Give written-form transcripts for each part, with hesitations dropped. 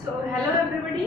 So hello everybody.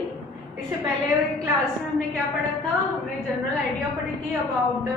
इससे पहले class में हमने क्या पढ़ा था? हमने जनरल आइडिया पढ़ी थी अबाउट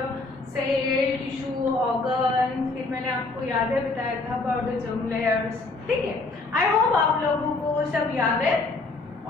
सेल, टिश्यू, ऑर्गन। फिर मैंने आपको याद है बताया था अबाउट द जर्म लेयर्स। ठीक है, आई होप आप लोगों को सब याद है।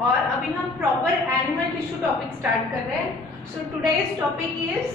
और अभी हम proper animal tissue topic start कर रहे हैं। So today's topic is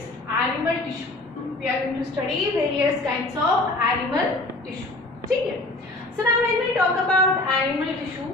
animal tissue. We are going to study various kinds of animal tissue. ठीक है, so now when we talk about animal tissue,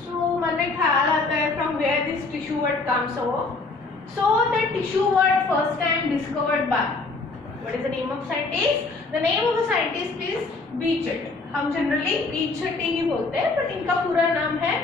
so मन में ख्याल आता है from where this tissue word comes over. So the tissue word first time discovered by, what is the name of scientist? The name of the scientist is Beechett. हम generally Bichat ही बोलते हैं, पर इनका पूरा नाम है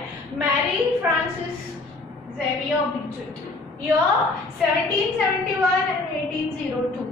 Marie Francois Xavier Bichat. Year 1771 and 1802.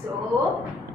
So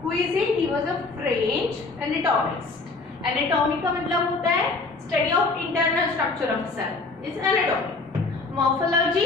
who is he? He was a French anatomist. Anatomy का मतलब होता है study of internal structure of cell is anatomy. Morphology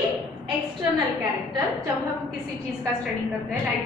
external character, जब हम किसी चीज का स्टडी करते हैं, लाइक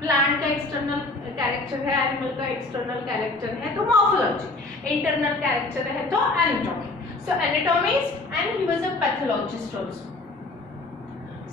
प्लांट का एक्सटर्नल कैरेक्टर है, एनिमल का एक्सटर्नल कैरेक्टर है तो मॉर्फोलॉजी, इंटरनल कैरेक्टर है तो anatomy. So anatomist and he was a pathologist also.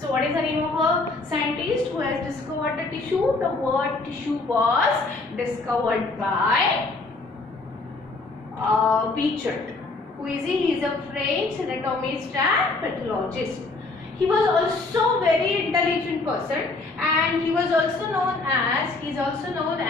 So what is the name of a scientist who has discovered the tissue? The word tissue was discovered by Beechett. Who is he? He is a French anatomist and pathologist. He was also very intelligent person, and he is also known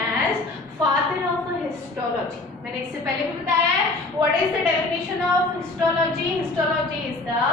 as father of histology. मैंने इससे पहले भी बताया है. What is the definition of histology? Histology is the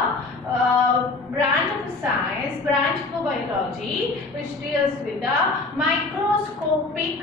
branch of science, branch of biology, which deals with the microscopic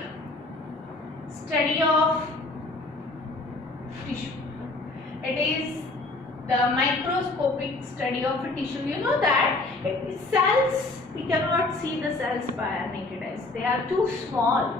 study of tissue. It is the microscopic study of a tissue. You know that cells, we cannot see the cells by our naked eyes. They are too small.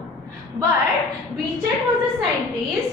But Beechett was a scientist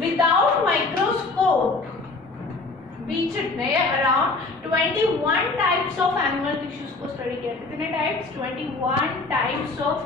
without microscope. Beechett ने around 21 types of animal tissues को study किया. कितने types? 21 types of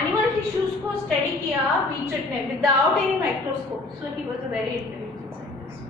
animal tissues को study किया Beechett ने without any microscope. So he was a very intelligent scientist.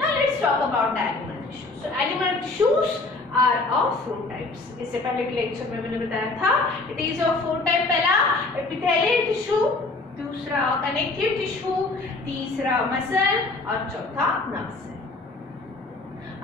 Now let's talk about the animal tissues. So animal tissues are of four types. इससे पहले के lecture में मैंने बताया था. It is of four type. पहला epithelial tissue, दूसरा connective tissue, तीसरा मसल और चौथा nerve cell.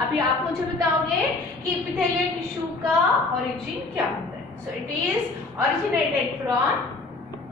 अभी आप मुझे बताओगे कि epithelial tissue का origin क्या होता है. So it is originated from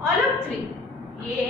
all of three. ये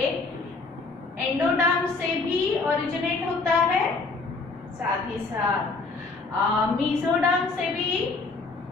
एंडोडर्म से भी originate होता है, साथ ही साथ मीजोडर्म से भी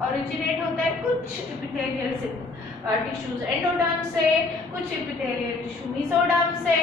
ओरिजिनेट होता है. कुछ एपिथेलियल से टिश्यूज एंडोडर्म से, कुछ एपिथेलियल टिश्यू मीजोडर्म से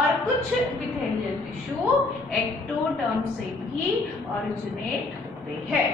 और कुछ एपिथेलियल टिश्यू एक्टोडर्म से भी ओरिजिनेट होते हैं.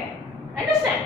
अंडरस्टैंड?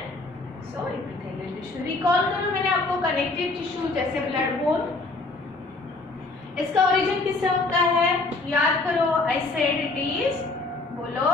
सो एपिथेलियल टिश्यू रिकॉल करो, मैंने आपको कनेक्टिव टिश्यू जैसे ब्लड बोन, इसका ओरिजिन किससे होता है याद करो. आई सेड इट इज, बोलो,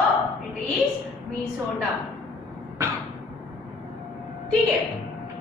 इट इज मीजोडर्म. ठीक है,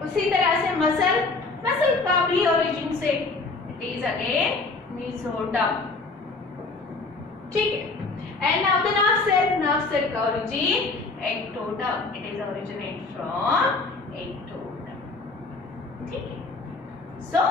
उसी तरह से मसल का भी ओरिजिन से इट इज अगेन मीजोडर्म. ठीक है. And now the nerve cell का origin ectoderm. It is originate from ectoderm. ठीक है. सो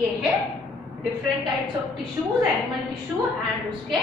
ये है different types of tissues, animal tissue and उसके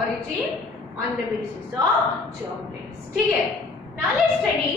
origin on the basis of germ layers. ठीक है. Now let's study.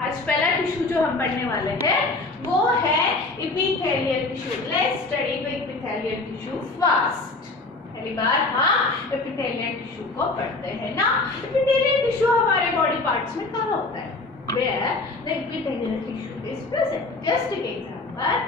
आज पहला टिश्यू जो हम पढ़ने वाले हैं वो है epithelial tissue. Let's study the epithelial tissue first. पहली बार हम epithelial tissue को पढ़ते हैं ना. epithelial tissue हमारे बॉडी पार्ट्स में कहाँ होता है? Where the epithelial tissue is present. Just take example.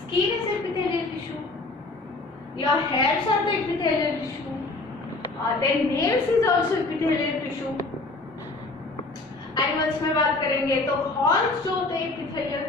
Skin is epithelial tissue. Your hairs are the epithelial tissue. Then nails is also epithelial tissue. Animals में बात करेंगे तो horns जो होते हैं epithelial,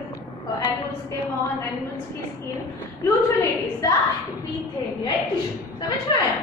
animals के horn, animals की skin, usually it is the epithelial tissue. समझ में आया?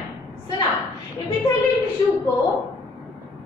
सुना, epithelial tissue को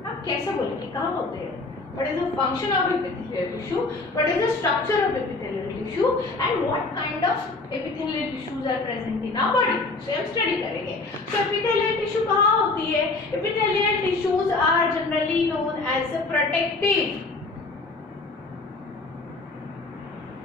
आप कैसे बोलेंगे, कहाँ होते हैं? What is the function of epithelial tissue? What is the structure of epithelial tissue? And what kind of epithelial tissues are present in our body? So हम study करेंगे. So epithelial tissue कहाँ होती है? Epithelial tissues are generally known as a protective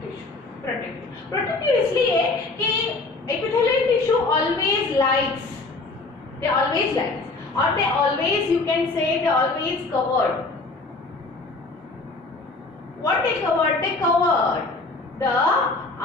tissue. Protective इसलिए कि epithelial tissue always lies. They always lies, or they always, you can say, they always covered. What they covered? They covered the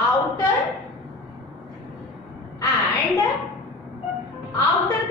outer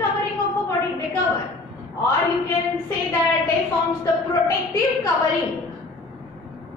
covering of a body. They cover, or you can say that they forms the protective covering.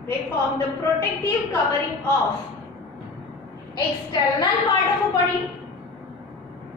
They form the protective covering of external part of a body.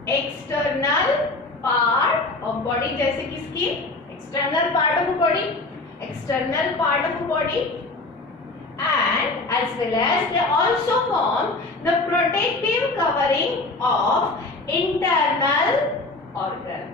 External part of body, जैसे कि skin. External part of a body. External part of a body. And as well as they also form the protective covering of internal organ.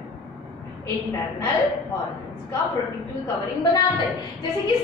Internal organs का protective covering बनाते हैं. जैसे कि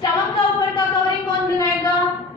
stomach का ऊपर का covering कौन बनाएगा?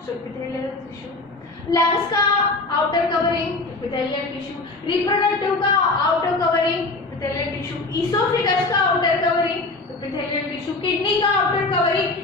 epithelial tissue. Lungs का outer covering epithelial tissue. Reproductive का outer covering epithelial tissue. Esophagus का outer covering epithelial tissue. Kidney का outer covering.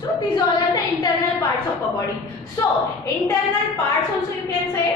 So these all are the internal parts of a body. So internal parts also you can say.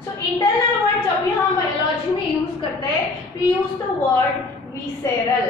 So internal word जब भी हम biology में use करते हैं, we use the word visceral.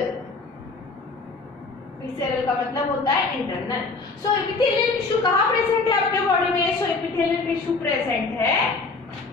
Visceral का मतलब होता है internal. So epithelial tissue कहाँ present है आपके body में? So epithelial tissue present है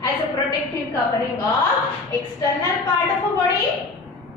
as a protective covering of external part of a body,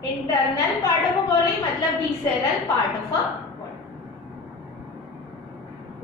internal part of a body मतलब visceral part of a body.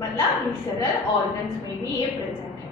मतलब visceral organs में भी ये present है.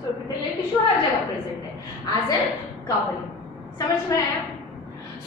So epithelial tissue हर जगह present है as a covering. समझ में आया?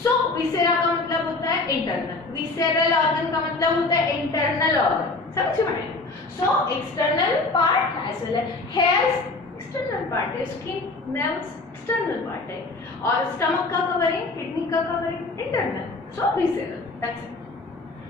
So viscera का मतलब होता है internal. Visceral organ का मतलब होता है internal organ. समझ में आया? So external part as well as hairs external part है, skin, nerves external part है, और stomach का covering, kidney का covering internal. So visceral. That's it.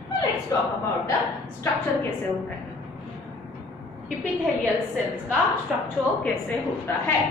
Now let's talk about the structure कैसे होता है. Epithelial cells का structure कैसे होता है?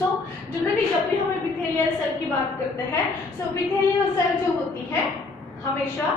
So जनरली जब भी हम epithelial cell की बात करते हैं, so epithelial cell जो होती है हमेशा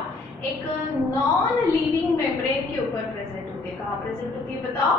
एक non-living membrane के ऊपर present होती है. कहाँ present होती है बताओ?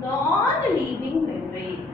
Non-living membrane.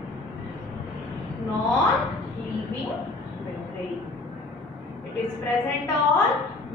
Non-living membrane. It is present on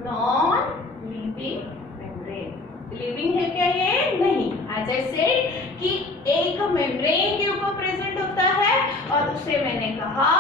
non-living membrane. Living है क्या ये? नहीं. As I said कि एक मेम्ब्रेन के ऊपर प्रेजेंट होता है और उसे मैंने कहा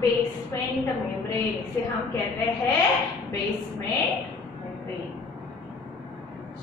बेसमेंट मेम्ब्रेन. इसे हम कहते हैं basement membrane.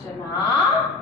So now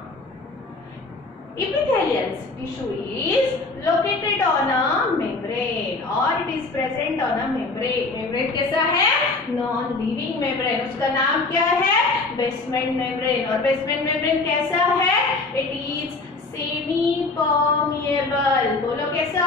epithelial tissue is located on a membrane or it is present on a membrane. membrane कैसा है? non-living membrane. उसका नाम क्या है? basement membrane. और basement membrane कैसा है? it is semi permeable. बोलो कैसा?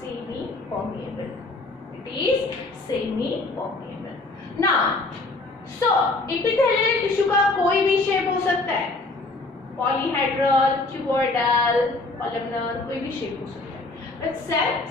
semi permeable. it is semi permeable. now so epithelial tissue का कोई भी शेप हो सकता है. पॉलीहेड्रल, क्यूबॉइडल, कॉलमनर, कोई भी शेप हो सकता है.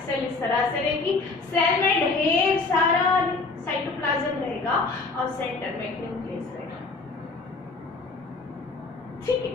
सेल इस तरह से रहेगी. सेल में ढेर सारा साइटोप्लाज्म रहेगा और सेंटर में न्यूक्लियस रहेगा. ठीक है.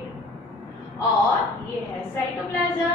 और ये है साइटोप्लाज्म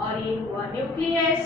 और ये हुआ न्यूक्लियस.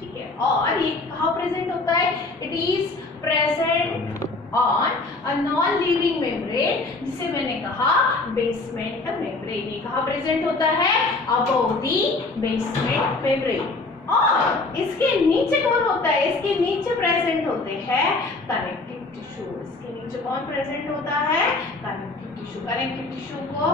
ठीक है. और ये कहाँ प्रेजेंट होता है? It is present on a non-living membrane जिसे मैंने कहा basement membrane. ये कहाँ प्रेजेंट होता है? above the basement membrane. और इसके नीचे कौन होता है? इसके नीचे प्रेजेंट होते हैं कनेक्टिव टिश्यू. इसके नीचे कौन प्रेजेंट होता है? Connective tissue. कनेक्टिव टिश्यू को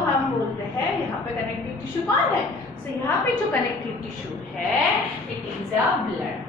हम बोलते हैं, यहाँ पे कनेक्टिव टिश्यू कौन है? so, यहाँ पे जो कनेक्टिव टिश्यू है it is a blood.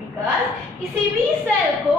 Because किसी भी सेल को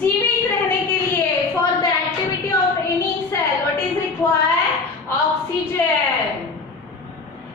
जीवित रहने के लिए for the activity of any cell what is required? Oxygen.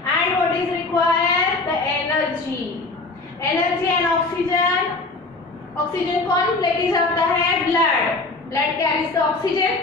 And what is required? The energy. Energy and oxygen oxygen कौन लेके जाता है? Blood. Blood carries the oxygen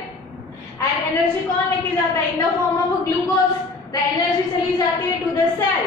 and energy कौन लेके जाता है? In the form of glucose. The energy चली जाती है to the cell.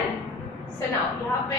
So now यहाँ पे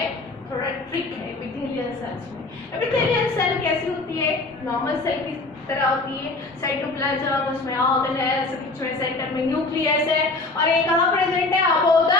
थोड़ा ट्रिक है एपिथेलियल सेल्स में. एपिथेलियल सेल कैसी होती है? नॉर्मल सेल की तरह होती है. साइटोप्लाज्म, उसमें ऑर्गेनेल्स, बीच में सेंटर में न्यूक्लियस है और ये कहाँ प्रेजेंट है? Above the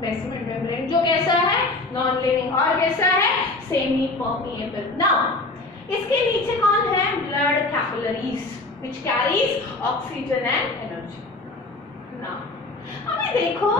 basement membrane. जो कैसा है? Non living. और कैसा है? Semi permeable. नाउ इसके नीचे कौन है? Blood capillaries which carries oxygen and energy. Now अभी देखो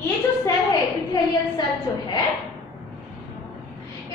ये जो सेल है एपिथेलियल सेल जो है,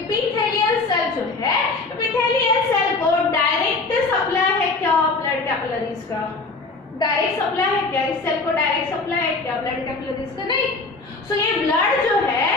एपिथेलियल सेल जो है, एपिथेलियल सेल को डायरेक्ट सप्लाई है क्या ब्लड कैपिलरीज का? डायरेक्ट सप्लाई है क्या? इस सेल को डायरेक्ट सप्लाई है क्या ब्लड कैपिलरीज का? नहीं. सो ये ब्लड जो है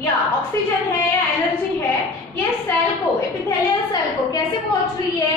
या ऑक्सीजन है या एनर्जी है, ये सेल को, एपिथेलियल सेल को कैसे पहुंच रही है?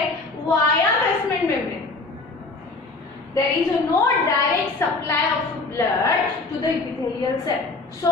Via basement membrane. There is no direct supply of blood to the epithelial cell. So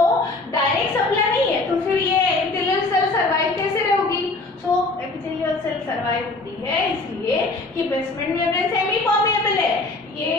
direct supply नहीं है तो फिर ये epithelial cell survive कैसे रहेगी? So epithelial cell survive होती है इसलिए कि basement membrane semi permeable है. ये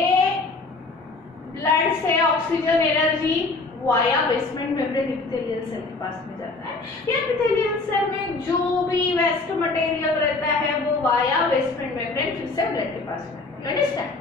blood से oxygen energy via basement membrane epithelial cell के पास में जाता है. ये एपिथेलियल सेल में जो भी वेस्ट मटेरियल रहता है वो वाया बेसमेंट मेम्ब्रेन फिर से ब्लड के पास में आता है. Understand?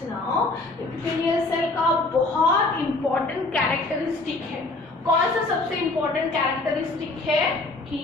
So now epithelial cell का बहुत इंपॉर्टेंट कैरेक्टरिस्टिक है. कौन सा सबसे इंपॉर्टेंट कैरेक्टरिस्टिक है? कि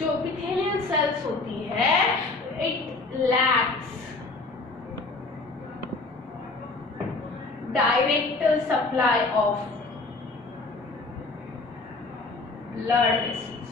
जो एपिथेलियल सेल्स होती है it lacks direct supply of blood vessels.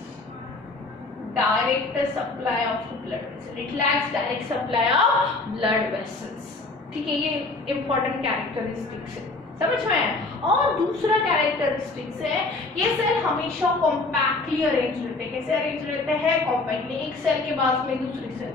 Direct supply of blood vessels. It lacks direct supply of blood vessels. ठीक है, ये इंपॉर्टेंट कैरेक्टरिस्टिक्स है. समझ में आया? और दूसरा कैरेक्टरिस्टिक्स है ये सेल हमेशा कॉम्पैक्टली अरेंज रहते हैं. कैसे अरेंज रहते हैं? कॉम्पैक्टली. एक सेल के बाद में दूसरी सेल.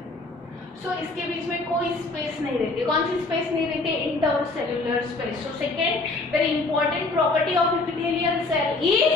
सो इसके बीच में कोई स्पेस नहीं रहती. कौन सी स्पेस नहीं रहती? Intercellular space. So second very important property of epithelial cell is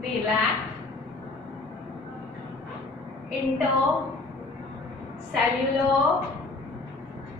they lack intercellular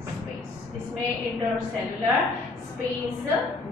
space. इसमें intercellular space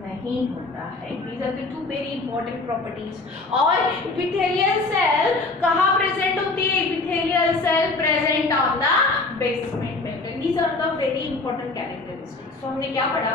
नहीं होता है. These are the two very important properties. और epithelial cell कहाँ present होती है? Epithelial cell present on the basement membrane. These are the very important characteristics. So हमने क्या पढ़ा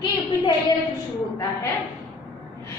कि epithelial tissue होता है.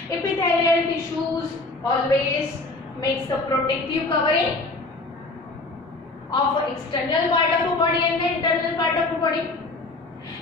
Epithelial tissues always makes the protective covering of external part of a body and the internal part of a body.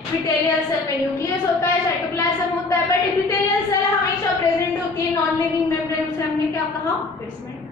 Epithelial cell में nucleus होता है, cytoplasm होता है, बट epithelial cell हमेशा प्रेजेंट होती है नॉन लिविंग मेम्ब्रेन. से हमने क्या कहा? बेसमेंट.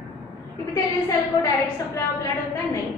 epithelial cell को डायरेक्ट सप्लाई ऑफ ब्लड होता है? नहीं.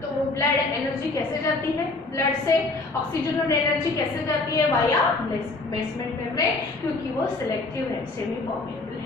तो वो ब्लड एनर्जी कैसे जाती है? ब्लड से ऑक्सीजन और एनर्जी कैसे जाती है? वाया बेसमेंट मेम्ब्रेन, क्योंकि वो सिलेक्टिव है, सेमी परमेबल है.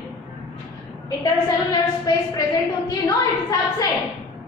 इंटरसेलुलर स्पेस प्रेजेंट होती है? No, it is absent.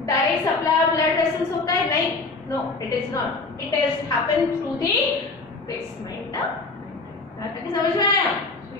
Direct supply of blood vessels होता है? नहीं. No, it is not. It has happen through the basement. समझ में आया?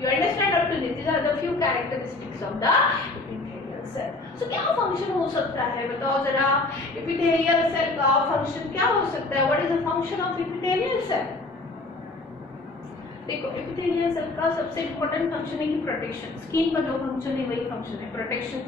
You understand up to this. These are the few characteristics of the epithelial cell. So क्या function हो सकता है? बताओ जरा. एपिथेलियल सेल का फंक्शन क्या हो सकता है? What is the function of epithelial cell? देखो, एपिथेलियल सेल का सबसे इंपॉर्टेंट फंक्शन है कि प्रोटेक्शन. स्किन का जो फंक्शन है वही फंक्शन है, प्रोटेक्शन.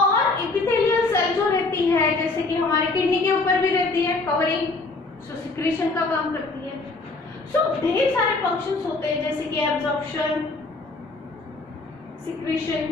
और एपिथेलियल सेल जो रहती है जैसे कि हमारे किडनी के ऊपर भी रहती है, कवरिंग, सो सिक्रीशन का काम करती है. सो ढेर सारे फंक्शंस होते हैं जैसे कि एब्जॉर्प्शन, सिक्रीशन,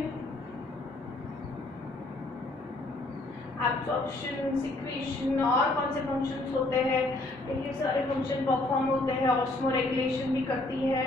एब्जॉर्प्शन, सिक्रीशन. और कौन से फंक्शंस होते हैं? ढेर सारे फंक्शन परफॉर्म होते हैं. ऑस्मो रेगुलेशन भी करती है,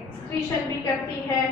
एक्सक्रीशन भी करती है.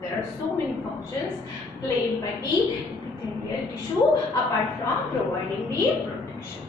There are so many functions played by the epithelial tissue apart from providing the protection.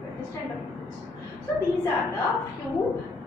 You understand what it is? So these are the few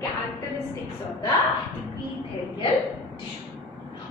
characteristics of the epithelial tissue.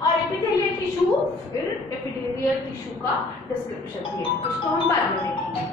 और epithelial tissue फिर epithelial tissue का description भी है, उसको हम बाद में देखेंगे.